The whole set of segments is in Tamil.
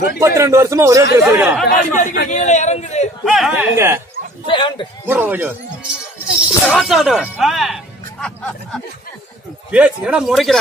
32 வருஷமா ஒரே ட்ரெஸ் பேச்சு என்ன முறைக்கிற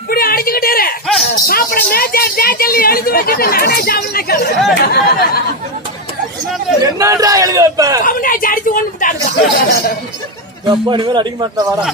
இப்படி அடிச்சுக்கிட்டே மாப்பிள மேஜல் எழுதி வச்சுட்டு நானே சாப்பிட என்னடா எழுதி வைப்ப அடிச்சு கொண்டு விட்டாரு. அப்பா இனிமேல் அடிக்க மாட்டேன் வரா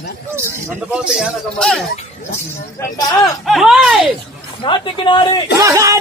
அந்த பாவத்துக்கு ஏன் நாட்டுக்கு நாடு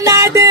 நாடு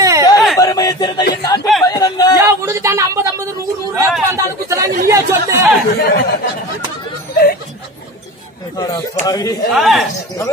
பெருமையை தெரிந்த என் நாட்டு பையன் என்ன உனக்கு தான் 50 50 100 வந்தாலும் குத்தரா நீயே சொல்லு.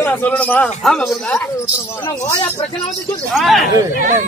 நான் சொல்லணுமா? ஓயா பிரச்சனை வந்து சொல்லு.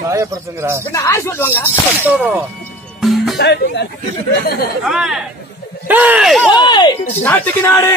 நாய பிரச்சனைடா என்ன ஆறு சொல்லுவாங்க நாட்டுக்கு நாடு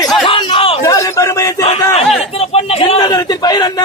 பெருமையை தெரிந்த என் பயிர் என்ன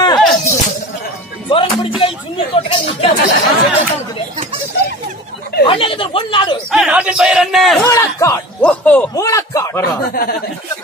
மண்ணகத்தில் பொன்னாடு. நாட்டின் பெயர் என்ன? மூலக்காடு. ஓஹோ, மூலக்காடு.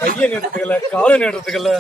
கையை நேரத்துக்கல்ல, காலை நேரத்துக்கல்ல.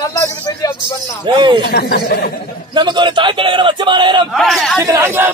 நல்லா இருக்குது பேசி அப்படி பண்ணா. நமக்கு ஒரு தாய் கழகம் வச்சமானகரம்.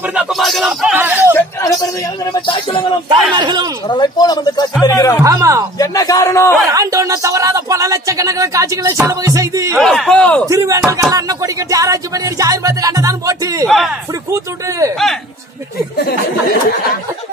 பிறந்த அப்பமார்களும் தாய்மார்களும் போல வந்து காட்சி தருகிறார். ஆமா, என்ன காரணம்? ஆண்டோன்னு தவறாத பல லட்சக்கணக்கான காட்சிகளை செலவு செய்து திருவேண்டர்கள் அண்ணன் கொடி கட்டி ஆராய்ச்சி பண்ணி அடிச்சு 1000 அன்னதான் போட்டு இப்படி கூத்துட்டு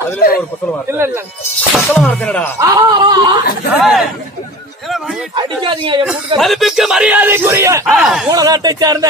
அதுல ஒரு புத்தகம் இல்ல இல்ல புத்தகம் இருக்குடா. அடிக்காதீங்க. மதிப்புக்கு மரியாதைக்குரிய மூலநாட்டை சேர்ந்த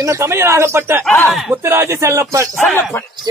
இன்னும் தமிழராகப்பட்ட முத்துராஜ செல்லப்பன்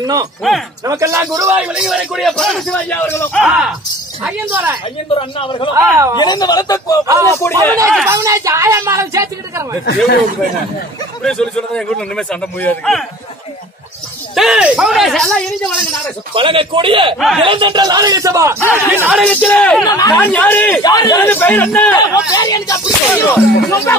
இன்னும் நமக்கெல்லாம் குருவாய் விளங்கி வரக்கூடிய பரமசிவாஜி அவர்களும் ஐயந்தோர் அண்ணா அவர்களும் இணைந்து வளர்த்தக்கூடிய ஆயம்மாவை சேர்த்துக்கிட்டு இருக்கிறாங்க. இப்படியே சொல்லி சொன்னதான் எங்க வீட்டுல ஒண்ணுமே சண்டை முடியாது. வழங்கக்கூடிய இளந்தன்ற நாடக சபா நாடகத்திலே நான் யாரு? எனது பெயர் என்ன? எனக்கு அப்படி தெரியும்.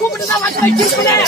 கூப்பிட்டு தான் வந்து வச்சிருக்கேன்.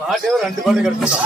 பாட்டே 2 பாட்டு கிடைச்சிட்டான்.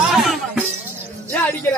ஏன் அடிக்கிற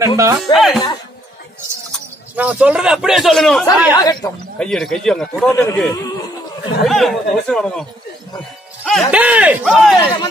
நண்பா? நான் சொல்றது அப்படியே சொல்லணும். கையெடு கையை அங்க தொடர்ந்து எனக்கு நடக்கும்.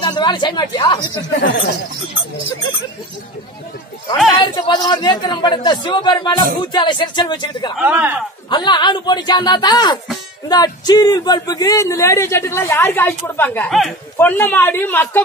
அந்த வேலை செய்ய மாட்டியா? 2011 நேத்திரம் படுத்த சிவபெருமான பூச்சாலை சிறைச்சல் வச்சுக்கிட்டு இருக்கான். எல்லாம் ஆணு போடி சேர்ந்தாதான் இந்த சீரியல் பல்புக்கு இந்த லேடி சட்டுக்கெல்லாம் யாருக்கு ஆக்கி கொடுப்பாங்க? பொண்ணு மாடி மக்க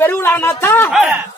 பெருவிழானாத்தான்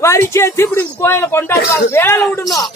வரி சேர்த்து இப்படி கோயில கொண்டாடுவாங்க. வேலை விடணும்,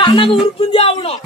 சனங்க உருப்புந்தி ஆகணும்.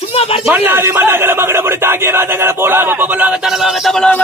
சும்மா மன்னாதி மன்னர்களை மகட முடி தாங்கிய வேதங்களை போலாக பொருளாக தனலாக தமிழாக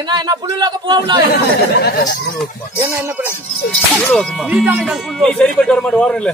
என்ன என்ன புள்ளிலாக போகலாம். என்ன என்ன நீ சரிப்பட்டு வர மாட்டே. வாரம் இல்ல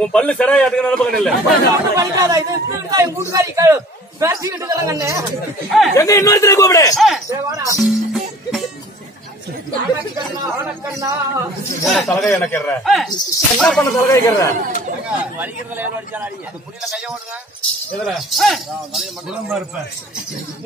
உன் பல்லு சிறையாட்டுக்கு நடப்பகன் இல்ல. என் கூட்டுக்காரி பேசிக்கிட்டு கண்ணு எங்க இன்னொருத்தரை கூப்பிடு. தலகை எனக்கு என்ன பண்ண தலகை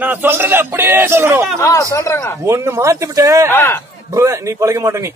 நான் சொல்றது அப்படியே சொல்லணும். சொல்றேங்க. ஒண்ணு மாத்தி விட்டு நீ பழக மாட்ட. நீ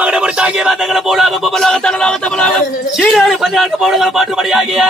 மகட முடி தாங்கிய வேதங்களை போலாக பொருளாக தனலாக தமிழாக சீராடு 14 பவுடங்கள் மாற்றுபடியாகிய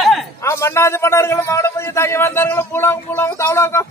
மன்னாதி மன்னர்களும் மாடமதி தாங்கிய வந்தார்களும் பூலாகும் பூலாகும் தாவலாகும்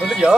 சொல்லியோ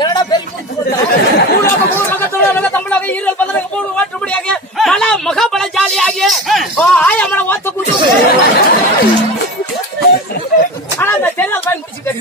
என்னடா தமிழாக ஈரல் 15 போடு மாற்றுபடியாக பல மகாபல ஜாலியாகிய ஆயமன ஓத்த கூட்டு ஆனா அந்த தெரியல் பயன் பிடிச்சிட்டு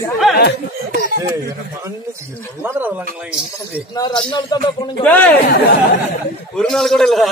ஒரு நாள் கூட இல்ல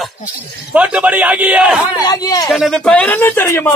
போட்டுபடி ஆகிய எனது பெயர் என்ன தெரியுமா?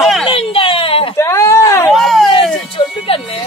சொல்லுங்கண்ணே.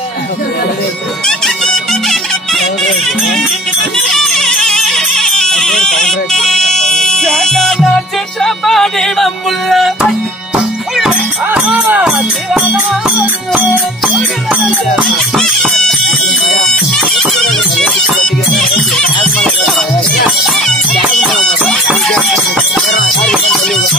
சிற்றப்பாடி வம்புள்ள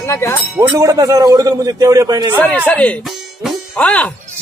என்னங்க ஒண்ணு கூட பேசாத ஒடுக்கல் மூஞ்சி தேவடியா பையன். சரி சரி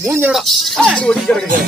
மூஞ்சிடா ஒடிக்கிறது.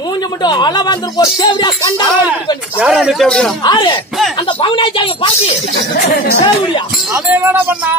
மூஞ்ச மட்டும் அளவாந்திருக்கு ஒரு தேவடியா கண்டா யாரு அந்த தேவடியா? ஆறு அந்த பவுனாச்சாரிய பாட்டி தேவடியா அவன் என்னடா பண்ணா?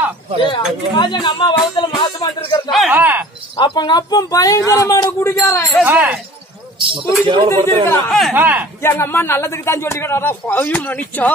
எங்க அம்மா வகுத்துல மாசமா இருக்கிறதா அப்பங்க அப்பம் பயங்கரமான குடிக்காரன் எங்க அம்மா நல்லதுக்கு தான் சொல்லிக்கிட்டா நினைச்சா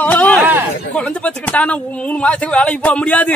குழந்தை பத்துக்கிட்டான 3 மாசத்துக்கு வேலைக்கு போக முடியாது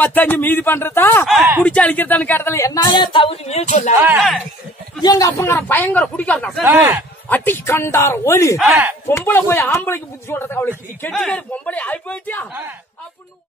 10 மீதி பண்றதா குடிச்சு அழிக்கிறதான்னு கேட்டதுல என்னையே தவறு நீ சொல்ல எங்க அப்பங்கார பயங்கர குடிக்காரன் அட்டி கண்டார ஒலி பொம்பளை போய் ஆம்பளைக்கு புத்தி சொல்றது அவளுக்கு கெட்டி பொம்பளை ஆகி போயிட்டியா